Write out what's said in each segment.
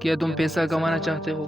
کیا تم پیسہ کمانا چاہتے ہو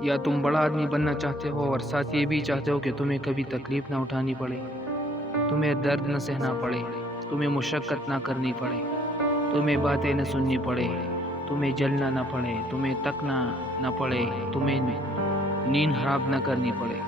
یا تم بڑا آدمی بننا چاہتے ہو اور ساتھ یہ بھی چاہتے ہو کہ تمہیں کبھی تکلیف نہ اٹھانی پڑے، تمہیں درد نہ سہنا پڑے، تمہیں مشقت نہ کرنی پڑے، تمہیں باتیں نہ سننی پڑے، تمہیں جلنا نہ پڑے، تمہیں تکنا نہ پڑے، تمہیں نیند خراب نہ کرنی پڑے۔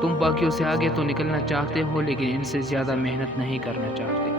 تم باقیوں سے آگے تو نکلنا چاہتے ہو لیکن ان سے زیادہ محنت نہیں کرنا چاہتے۔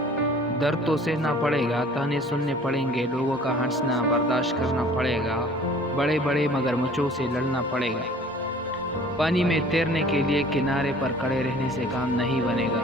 درد تو سہنا پڑے گا، تانے سننے پڑیں گے، لوگوں کا ہنسنا برداشت کرنا پڑے گا، بڑے بڑے مگرمچھوں سے لڑنا پڑے گا۔ پانی میں تیرنے کے لیے کنارے پر کھڑے رہنے سے کام نہیں بنے گا،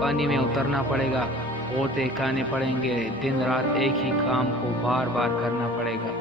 پانی میں اترنا پڑے گا، غوطے کھانے پڑیں گے، دن رات ایک ہی کام کو بار بار کرنا پڑے گا۔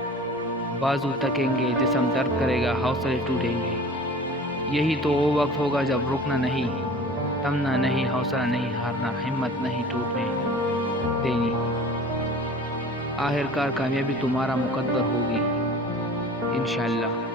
بازو تھکیں گے، جسم درد کرے گا، حوصلے ٹوٹیں گے۔ یہی تو وہ وقت ہوگا جب رکنا نہیں، تھمنا نہیں، حوصلہ نہیں ہارنا، ہمت نہیں ٹوٹنے دینی۔ آخر کار کامیابی تمہارا مقدر ہوگی انشاءاللہ۔